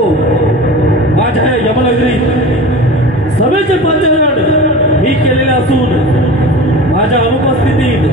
माझ्या यमनगरीत सभेचे पाचारण मी केलेले असून माझ्या अनुपस्थितीत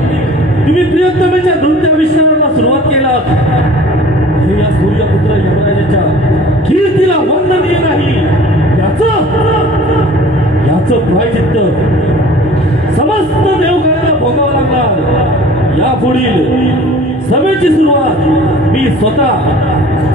तुम्ही प्रियतमेच्या नृत्याविष्काराला सुरुवात केलात। हे या सूर्यपुत्र यमराजाच्या कीर्तीला वंदनीय नाही। याचं प्रायश्चित्त समस्त देवगणाला भोगावं लागणार। यापुढील सभेची सुरुवात मी स्वतः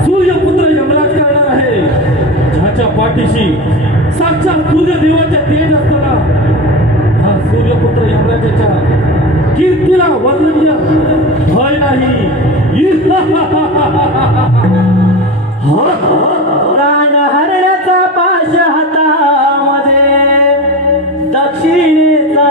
सूर्यपुत्र यमराज करणार आहे, ज्याच्या पाठीशी साक्षात सूर्यदेवाच्या तेज असताना हा सूर्यपुत्र यमराजाच्या कीर्तीला वंदनीय भय नाही। प्राण हरण्याचा पाश हातामध्ये दक्षिणेचा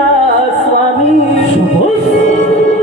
स्वामी।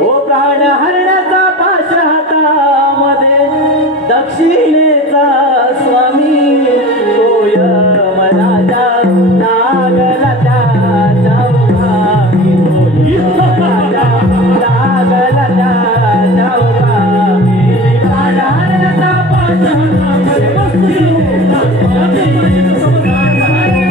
ओ प्राण हरण्याचा पाश हातामध्ये दक्षिणेचा स्वामी। तो यमराजा नागराजा नवगामी। तो यमराजा नागराजा नवगामी। प्राण हरण्याचा पाश हातामध्ये दक्षिणेचा स्वामी।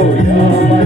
Oh, yeah.